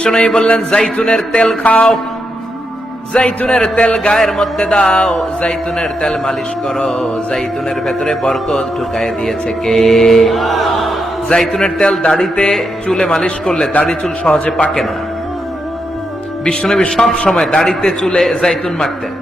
বিশ্বনবী বললেন জাইতুনের তেল খাও, জাইতুনের তেল গায়ের মধ্যে দাও, জাইতুনের তেল মালিশ করো, জাইতুনের ভেতরে বরকত ঢুকায় দিয়েছে কে? জাইতুনের তেল দাড়িতে চুলে মালিশ করলে দাড়ি চুল সহজে পাকে না। বিশ্বনবী সব সময় দাড়িতে চুলে জাইতুন মাখতেন।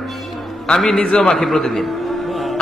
আমি নিজেও মাখি প্রতিদিন,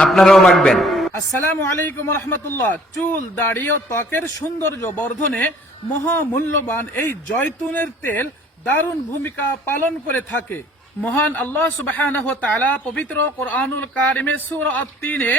আপনারাও মাখবেন। আসসালামু আলাইকুম রাহমাতুল্লাহ। চুল, দাড়ি ও ত্বকের সৌন্দর্য বর্ধনে মহামূল্যবান এই জয়তুনের তেল দারুণ ভূমিকা পালন করে থাকে। মহান আল্লাহ সুবহানাহু ওয়া তাআলা পবিত্র কোরআনুল কারিমে সূরা আত-তিনে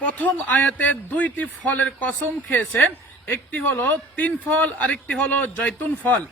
প্রথম আয়াতে দুইটি ফলের কসম খেয়েছেন। একটি হলো তিন ফল, আরেকটি হলো জয়তুন ফল।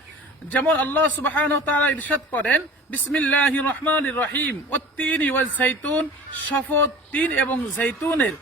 যেমন আল্লাহ সুবহানাহু ওয়া তাআলা ইরশাদ করেন, বিসমিল্লাহির রহমানির রহিম, ওয়াত-তিনি ওয়াজ-যাইতুন, শপথ তিন এবং জৈতুনের।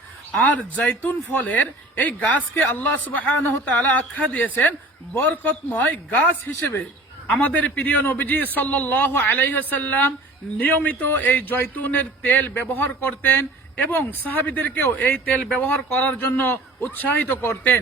আর জৈতুন ফলের এই গাছকে আল্লাহ সুবহানাহু ওয়া তাআলা আখ্যা দিয়েছেন বরকতময় গাছ হিসেবে। আমাদের প্রিয় নবীজি সাল্লাল্লাহু আলাইহি ওয়াসাল্লাম নিয়মিত এই জৈতুনের তেল ব্যবহার করতেন এবং সাহাবীদেরকেও এই তেল ব্যবহার করার জন্য উৎসাহিত করতেন।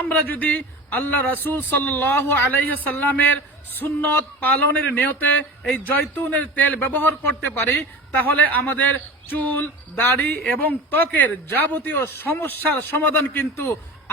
আমরা যদি আল্লাহ রাসূল সাল্লাল্লাহু আলাইহি ওয়াসাল্লামের সুন্নত পালনের নিয়তে এই জয়তুনের তেল ব্যবহার করতে পারি, তাহলে আমাদের চুল, দাড়ি এবং ত্বকের যাবতীয় সমস্যার সমাধান কিন্তু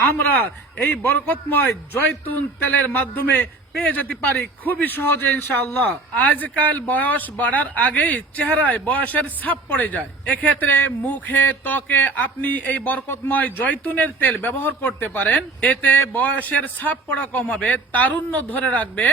আমরা এই বরকতময় জয়তুন তেলের মাধ্যমে পেয়ে যেতে পারি খুবই সহজে ইনশাআল্লাহ। আজকাল বয়স বাড়ার আগেই চেহারায় বয়সের ছাপ পড়ে যায়। এক্ষেত্রে মুখে, ত্বকে আপনি এই বরকতময় জয়তুনের তেল ব্যবহার করতে পারেন। এতে বয়সের ছাপ পড়া কমাবে, তারুণ্য ধরে রাখবে,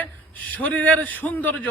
শরীরের সৌন্দর্য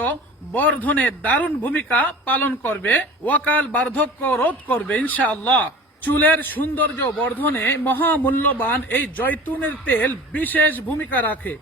বর্ধনে দারুণ ভূমিকা পালন করবে, ওয়াকাল বার্ধক্য রোধ করবে ইনশাআল্লাহ। চুলের সৌন্দর্য বর্ধনে মহামূল্যবান এই জয়তুনের তেল বিশেষ ভূমিকা রাখে।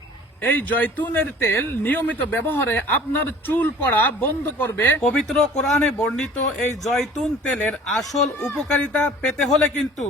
এই জয়তুনের তেল নিয়মিত ব্যবহারে আপনার চুল পড়া বন্ধ করবে। পবিত্র কোরআনে বর্ণিত এই জয়তুন তেলের আসল উপকারিতা পেতে হলে কিন্তু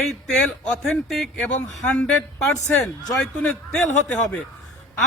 এই তেল অথেন্টিক এবং 100% জয়তুনের তেল হতে হবে।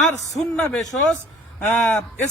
আর সুন্নাহ ভেষজ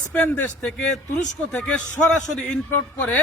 স্পেন দেশ থেকে, তুরস্ক থেকে সরাসরি ইম্পোর্ট করে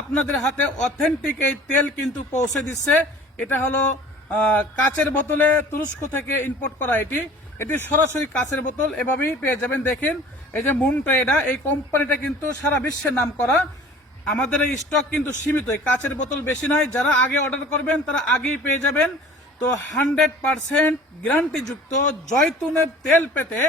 আপনাদের হাতে অথেন্টিক এই তেল কিন্তু পৌঁছে দিচ্ছে। এটা হলো কাচের বোতলে তুরস্ক থেকে ইম্পোর্ট করা। এটি সরাসরি কাচের বোতল, এভাবেই পেয়ে যাবেন। দেখেন এই যে মুনটাইডা, এই কোম্পানিটা কিন্তু সারা বিশ্বের নাম করা। আমাদের এই স্টক কিন্তু সীমিত, এই কাচের বোতল বেশি নাই। যারা আগে অর্ডার করবেন তারা আগেই পেয়ে যাবেন। তো 100% গ্যারান্টিযুক্ত জয়তুনের তেল পেতে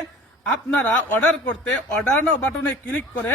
আপনারা অর্ডার করতে অর্ডার নাও বাটনে ক্লিক করে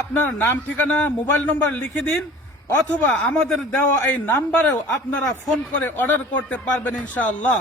আপনার নাম, ঠিকানা, মোবাইল নম্বর লিখে দিন, অথবা আমাদের দেওয়া এই নাম্বারেও আপনারা ফোন করে অর্ডার করতে পারবেন ইনশাআল্লাহ।